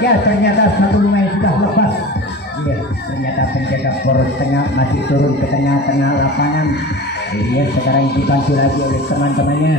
Ya ternyata satu pemain sudah lepas. Ya ternyata penjaga poros tengah masih turun ke tengah-tengah lapangan. Dia sekarang dibantu lagi oleh teman-temannya,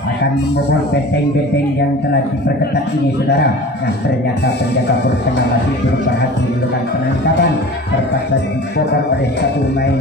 akan membobol benteng-benteng yang telah diperketat ini, saudara. Nah ternyata penjaga poros tengah masih belum berhasil melakukan penangkapan, terpaksa dibobol oleh satu pemain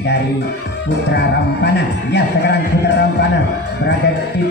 dari Putra Rampana. Ya sekarang Putra Rampana berada di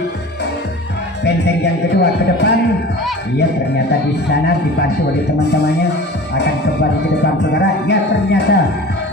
benteng yang kedua ke depan. Ya ternyata di sana dibantu oleh teman-temannya, akan kembali ke depan, saudara. Ya ternyata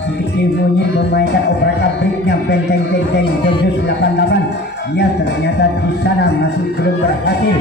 sedikit bunyi memainkan obrak-abriknya benteng-benteng Densus 88. Ya ternyata di sana masih belum berhasil.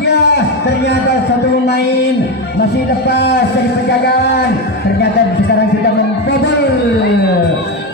Ya ternyata satu pemain masih lepas dari penjagaan. Ternyata sekarang sudah membobol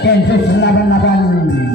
Densus 88.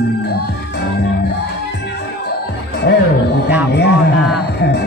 Oh bukan ya,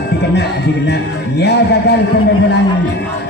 dikena. Ya gagal pembobolan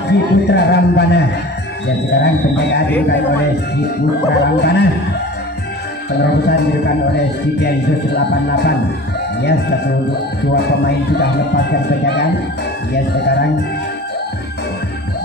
si Putra Rampana. Dan sekarang penjagaan dilakukan oleh si Putra Rampana. Penerobosan dilakukan oleh si Densus 88. Ya dua pemain sudah lepaskan penjagaan. Ya sekarang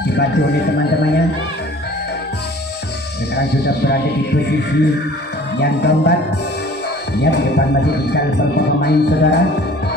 dibantu oleh teman-temannya. Sekarang sudah berada di posisi yang keempat. Ya di depan masih tinggal beberapa pemain, saudara.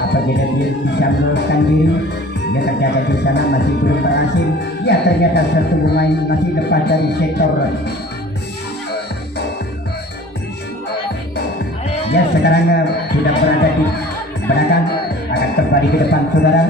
Apabila dia bisa meloloskan diri, ya ternyata di sana masih belum berhasil. Ya ternyata satu pemain masih lepas dari sektor. Ya sekarang sudah berada di belakang, akan kembali ke depan, saudara.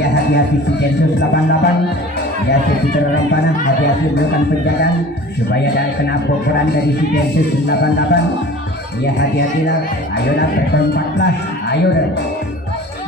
Ya hati-hati si Densus 88. Ya si Putra Rampana hati-hati melakukan penjagaan supaya tidak kena bobolan dari si Densus 88. Ya hati-hatilah, ayolah berkeempatlah, ayo.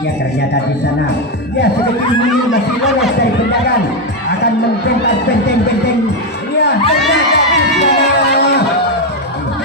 Ya ternyata di sana, ya sedikit ini masih lolos dari penjagaan, akan membongkar benteng-benteng. Ya ternyata di sana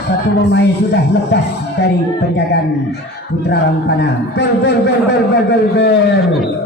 satu pemain sudah lepas dari penjagaan Putra Rampana. Gol.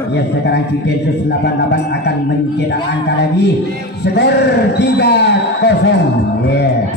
Ya sekarang si Densus 88 akan mencetak angka lagi, skor 3-0. Ya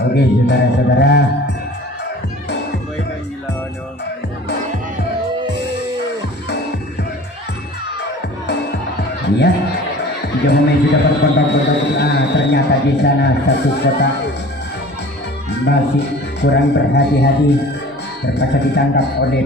oke saudara-saudara. Ya, tiga pemain sudah berkontak-kontak. Ternyata di sana satu kotak masih kurang berhati-hati, terpaksa ditangkap oleh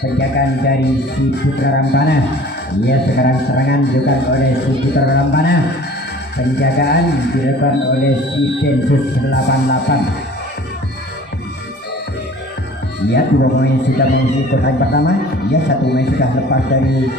penjagaan dari si Putra Rampana. Ya sekarang serangan dilakukan oleh si Putra Rampana, penjagaan dilakukan oleh si Densus 88. Ya dua pemain sudah mengisi kotak pertama. Ya satu pemain sudah lepas dari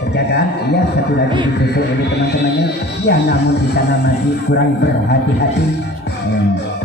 penjagaan. Ya satu lagi disusul oleh teman-temannya. Ya namun di sana masih kurang berhati-hati.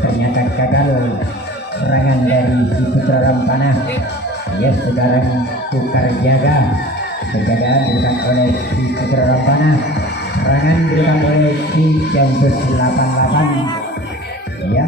Ternyata gagal serangan dari si Putra Rampana. Ya sekarang tukar jaga, penjagaan dilakukan oleh si Putra Rampana, serangan dilakukan oleh si Densus 88. Ya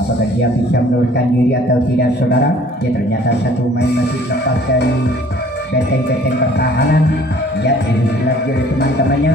apakah dia bisa meloloskan diri atau tidak, saudara? Ya ternyata satu main masih lepas dari benteng-benteng pertahanan. Ya disusul lagi oleh teman-temannya.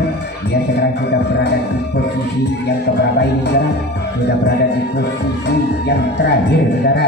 Ya sekarang sudah berada di posisi yang keberapa ini, saudara? Sudah berada di posisi yang terakhir, saudara.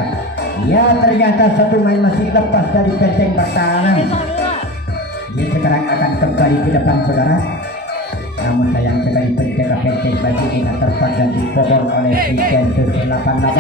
Ya ternyata satu main masih lepas dari benteng pertahanan. Ya sekarang akan kembali ke depan, saudara. Namun sayang sekali penjaga benteng bagi ini terpaksa dibobol oleh si Densus 88.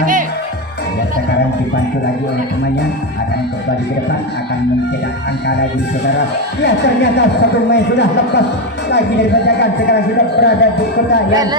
Ya sekarang dibantu lagi oleh temannya, akan kembali ke depan, akan mencetak angka lagi, saudara. Ya ternyata satu main sudah lepas lagi dari penjagaan. Sekarang sudah berada di kota yang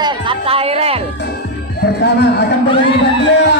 pertama, akan berlari dia.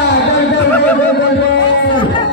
Gol.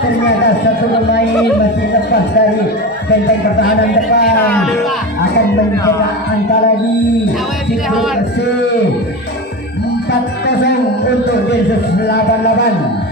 Ternyata satu pemain masih lepas dari benteng pertahanan depan, akan mencetak angka lagi. 4-0 untuk Densus 88.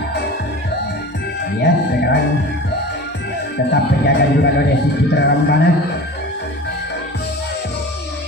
Ya sekarang tetap penjagaan juga oleh si Putra Rampana.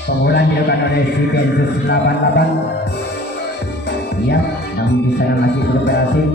Pengumpulan dilakukan oleh si Densus 88. Ya namun di sana masih belum berhasil.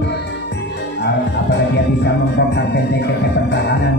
Apakah dia bisa membongkar benteng pertahanan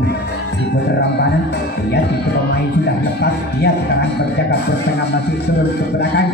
si Putra Rampana? Ya tiga pemain sudah lepas. Dia sekarang berjaga bertengah masih turun ke belakang.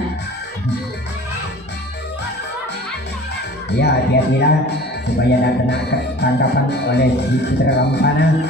Ya dia bilang supaya tidak kena tangkapan oleh si Putra Rampana.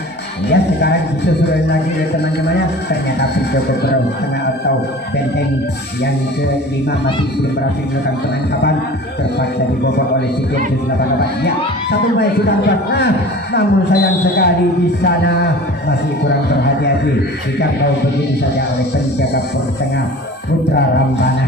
Ya sekarang disusul lagi oleh teman-temannya, ternyata pencoba berau tengah atau benteng yang kelima masih belum berhasil melakukan penangkapan, terpaksa dibobol oleh si Densus 88. Ya, satu main sudah lepas. Namun sayang sekali di sana masih kurang berhati-hati, dijangkau begitu saja oleh penjaga poros tengah Putra Rampana.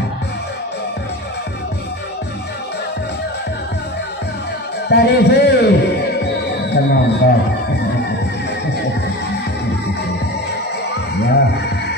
Tadi sih semongkok. Ya,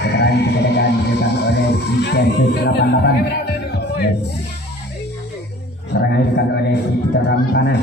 sekarang kedatangan dilakukan oleh si Densus 88. Yes. Serangan dilakukan oleh si Putra Rampana.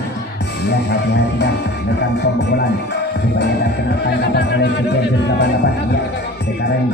Ya, hati-hati dah dengan pemukulan supaya tak kena tangkapan oleh si Densus 88. Ya, sekarang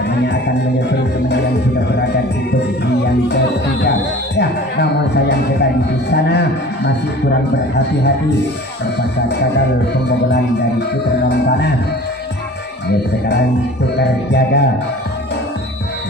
temannya akan menyusul teman yang sudah berada di posisi yang ketiga. Ya, namun sayang sekali di sana masih kurang berhati-hati, terpaksa gagal pembobolan dari Putra Rampana. Ya, sekarang tukar jaga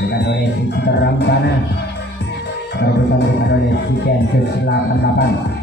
bukan oleh si Putra Rampana, terusan bukan oleh si Densus 88.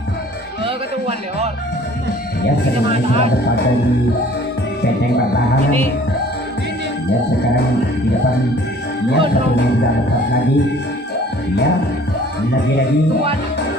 Ketuan deh, Or. Ya, sekarang sudah berada di benteng pertahanan. Ya, sekarang di depan ya satunya sudah lepas lagi. Ya, lagi-lagi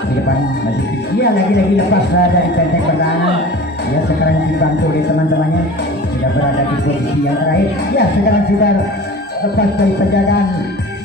di depan masih ya lagi-lagi lepas dari benteng pertahanan. Ya, sekarang dibantu oleh teman-temannya sudah berada di posisi yang terakhir. Ya, sekarang sudah lepas dari penjagaan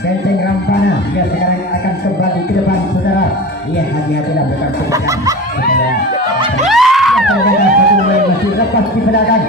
benteng Rampana. Ya, sekarang akan kembali ke depan, saudara. Ya, hati-hatilah bukan penjagaan. Ya, ternyata satu main masih lepas di belakang.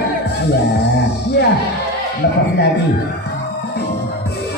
Ya, lepas lagi.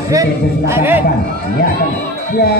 Densus 88. Ya, ya,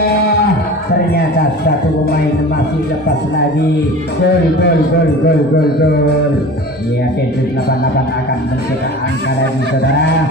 ternyata satu pemain masih lepas lagi. Gol. Ya, Densus 88 akan mencetak angka lagi, saudara.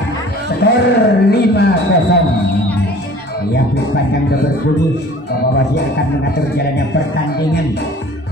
Skor 5-0. Ya, flip panjang sudah berbunyi. Bapak Wasi akan mengatur jalannya pertandingan.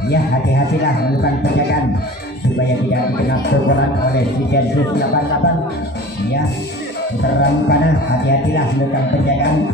Ya, hati-hatilah melakukan penjagaan supaya tidak dikena pukulan oleh si Densus 88. Ya, Putra Rampana, hati-hatilah melakukan penjagaan.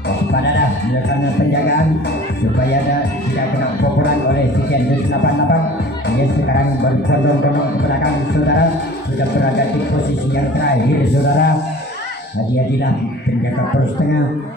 Waspadalah melakukan penjagaan supaya tidak kena pukulan oleh si Densus 88. Ya, sekarang berkondong-kondong ke belakang, saudara. Sudah berada di posisi yang terakhir, saudara. Hati-hatilah penjaga poros tengah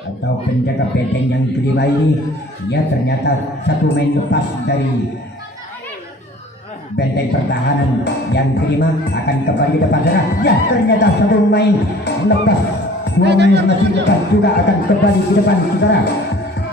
atau penjaga benteng yang kelima ini. Ya, ternyata satu main lepas dari benteng pertahanan yang kelima akan kembali depan sana. Ya, ternyata satu main lepas, dua main masih lepas juga akan kembali ke depan, saudara.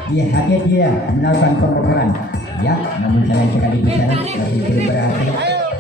Ya, hati-hati ya melakukan pemukulan. Ya, namun sayang sekali di sana masih belum berhasil.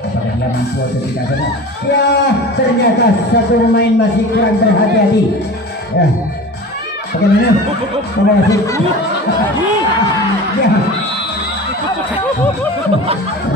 Apakah dia mampu atau tidak, saudara? Ya, ternyata satu main masih kurang berhati-hati. Ya, bagaimana? Terima kasih. Ya.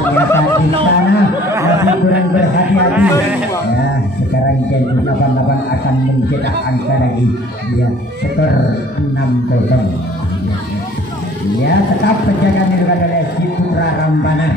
Ternyata di sana masih kurang berhati-hati. Ya, sekarang Densus 88 akan mencetak angka lagi. Ya, skor 6-0. Ya, tetap penjagaan dilakukan oleh si Putra Rampana.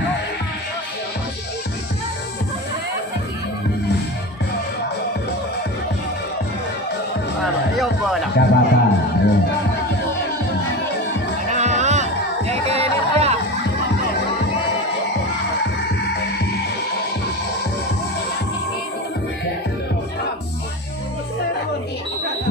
Gak apa-apa.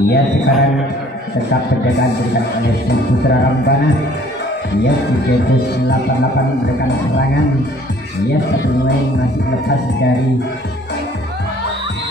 Ya, sekarang tetap penjagaan diberikan oleh si Putra Rampana. Ya, si Densus 88 memberikan serangan. Ya, satu main masih lepas dari.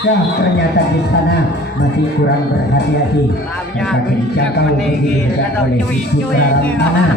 Ya, ternyata di sana masih kurang berhati-hati. Sebagai dijangkau begitu oleh si Putra Rampana.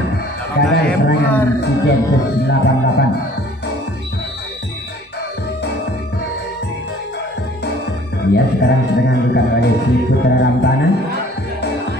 Gagal serangan si Densus 88. Ya, sekarang sedang dilakukan oleh si Putra Rampana.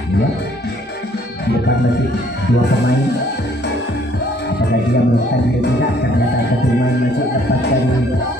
Ya, di depan masih dua pemain. Apakah dia melakukan diri tidak? Ternyata satu pemain masih lepas dari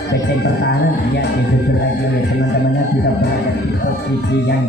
benteng pertahanan. Ya, disusul lagi oleh teman-temannya sudah berada di posisi yang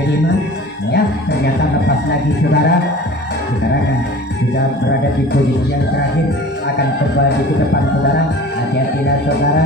kelima. Ya, ternyata lepas lagi, saudara. Sekarang sudah berada di posisi yang terakhir, akan kembali ke depan, saudara. Hati-hatilah, saudara,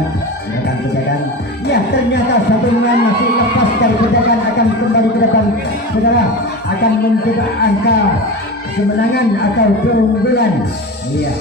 melakukan penjagaan. Ya, ternyata satu pemain masih lepas dari penjagaan, akan kembali ke depan, saudara. Akan mencetak angka kemenangan atau keunggulan. Iya,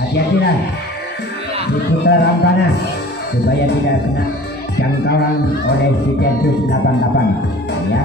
hati-hatilah. si Putra Rampana supaya tidak kena jangkauan oleh si Densus 88 ya.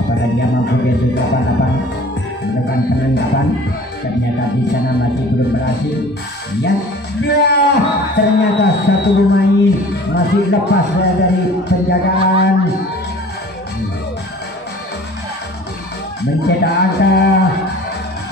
Apakah dia mampu Densus 88 melakukan penangkapan? Ternyata di sana masih belum berhasil ya. Ternyata satu pemain masih lepas dari penjagaan, mencetak angka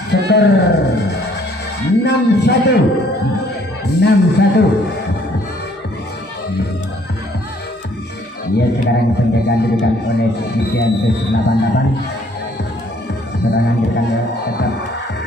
skor 6-1. Ya, sekarang penjagaan diberikan oleh Densus 88. Serangan diberikan tetap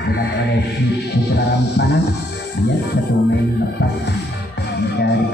diberikan oleh si Putra Rampana. Ya, satu main lepas dari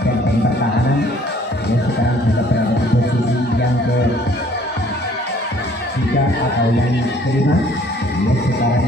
benteng pertahanan. Ya, sekarang sudah berada di posisi yang ke-3 atau yang ke-5. Ya, sekarang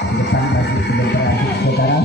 di depan masih belum berhasil saudara.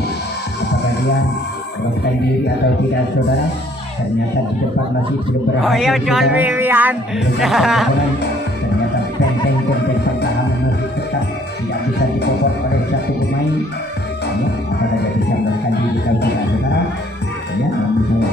Apakah dia meloloskan diri atau tidak saudara? Ternyata di depan masih belum berhasil. Oh iya, John Vivian. Ternyata benteng pertahanan masih tetap tidak bisa dipopor oleh satu pemain. Ya, apakah dia bisa meloloskan diri atau tidak saudara? Ya, namun saya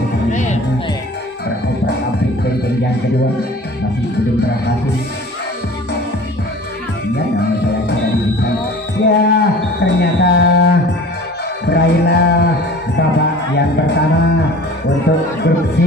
beropera-abrik benteng yang kedua masih belum berhasil. Ya, namun saya sudah bisa. Ya, ternyata berakhirlah babak yang pertama untuk grup C.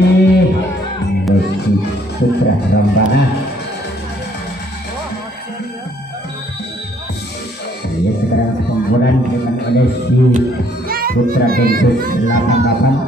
Putra Rampana. Ya, sekarang pembunuhan dengan oleh si Putra Densus 88.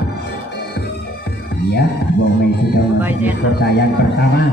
Ya, buang main sudah memasuki kota yang pertama.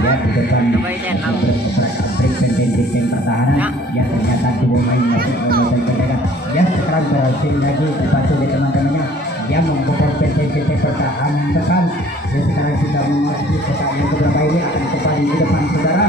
Ya, di depan beropera-abrik benteng pertahanan. Ya, ternyata dua main masih meloloskan penjagaan. Ya, sekarang berhasil lagi dibantu oleh teman-temannya. Dia membobol benteng pertahanan depan. Ya, sekarang sudah memasuki kota yang beberapa ini akan kembali ke depan saudara.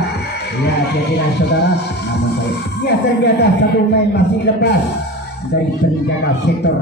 Ya, jadilah saudara. Namun ya, ternyata satu main masih lepas dari penjaga sektor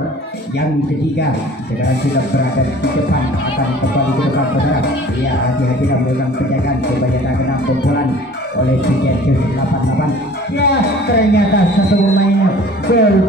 yang ketiga. Sekarang sudah berada di depan, akan kembali ke depan saudara. Ya, hati-hatilah melakukan penjagaan supaya tak kena bobolan oleh si Densus 88. Ya, ternyata satu pemain gol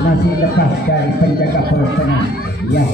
masih lepas dari penjaga poros tengah. Ya,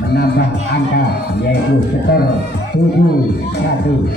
menambah angka yaitu skor 7-1.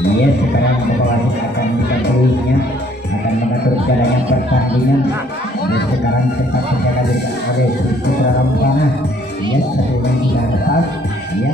Ya, sekarang Bapak Wasit akan mengaturinnya, akan mengatur jalannya pertandingan. Ya, sekarang tetap terjaga oleh Putra Rampana. Ya, satu main sudah lepas. Ya,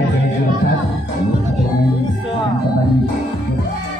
dari lepas. Ya, satu main akan kembali.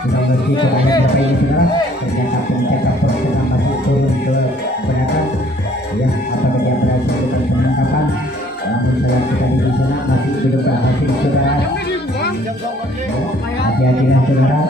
Sudah bersih kepada berapa ini saudara. Ternyata penjaga pertahanan masih turun ke belakang. Ya, apakah dia berhasil melakukan penangkapan? Namun saya sekali di sana masih belum berhasil saudara. Hati-hatilah saudara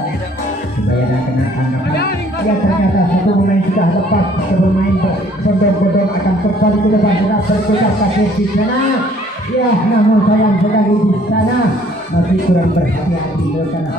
supaya tidak kena tangkapan. Ya, ternyata satu pemain sudah lepas. Satu pemain bodong-bodong akan kembali ke depan saudara, berputar kaki di sana. Ya, namun sayang sekali di sana masih kurang berhati-hati karena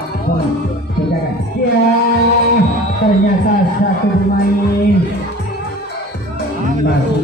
penjagaan. Ya, ternyata satu pemain masih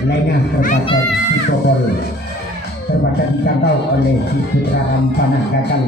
lengah terbaca dibobol, terbaca dijangkau oleh si Putra Rampana. Gagal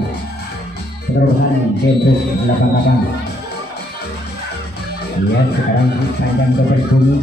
perubahan Densus 88. Ya, sekarang panjang double bunyi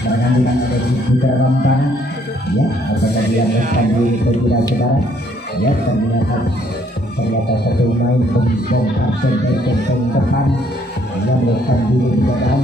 serangan oleh si Putra Rampana. Ya, apakah dia melakukan diri atau tidak saudara? Ya, ternyata satu main membongkar benteng depan. Dia melakukan diri di depan.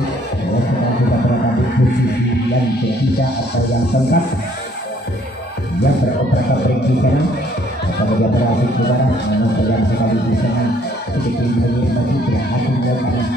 Ya, sekarang sudah berada di posisi yang ketiga atau yang keempat. Dia beroperasi di sana. Kalau dia berhasil saudara, namun sayang sekali di sana sedikit menit masih berhasil melakukan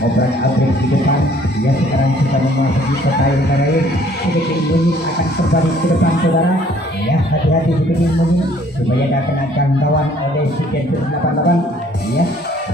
obrak-abrik di depan. Dia sekarang sudah memasuki kota yang lain. Sedikit bunyi akan kembali ke depan saudara. Ya, hati-hati sedikit bunyi supaya tidak kena jangkauan oleh si Densus 88. Ya,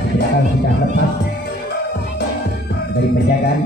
tidak akan sudah lepas dari penjagaan.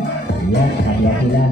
Ya, hati-hatilah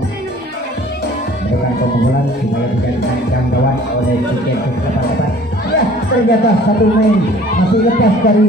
melakukan pembobolan supaya tidak kena jangkauan oleh si Densus 88. Ya, ternyata satu main masih lepas dari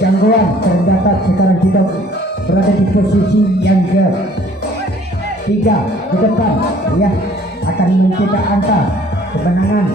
jangkauan. Ternyata sekarang kita berada di posisi yang ke-3 di depan. Ya, akan mencetak angka kemenangan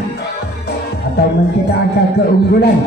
atau mencetak angka keunggulan.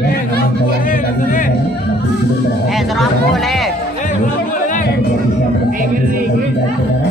Ya, namun sayang sekali di sana masih belum berhasil. Serang boleh. Ada beberapa yang bertanding saudara.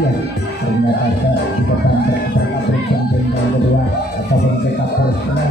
Ya, ternyata kita sampai terkabur camping yang kedua ataupun kita personal.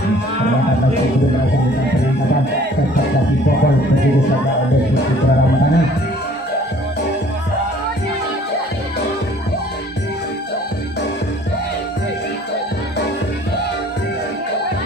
Ternyata masih belum berhasil dengan penangkapan. Tetap lagi pokok begitu saja oleh Putra Ramadana.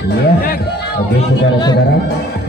Iya, oke saudara-saudara,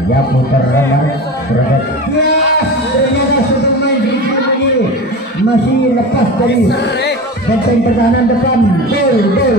ya putar lawan berada. Ya, ternyata sudah main di sini masih lepas dari benteng pertahanan depan. Gol.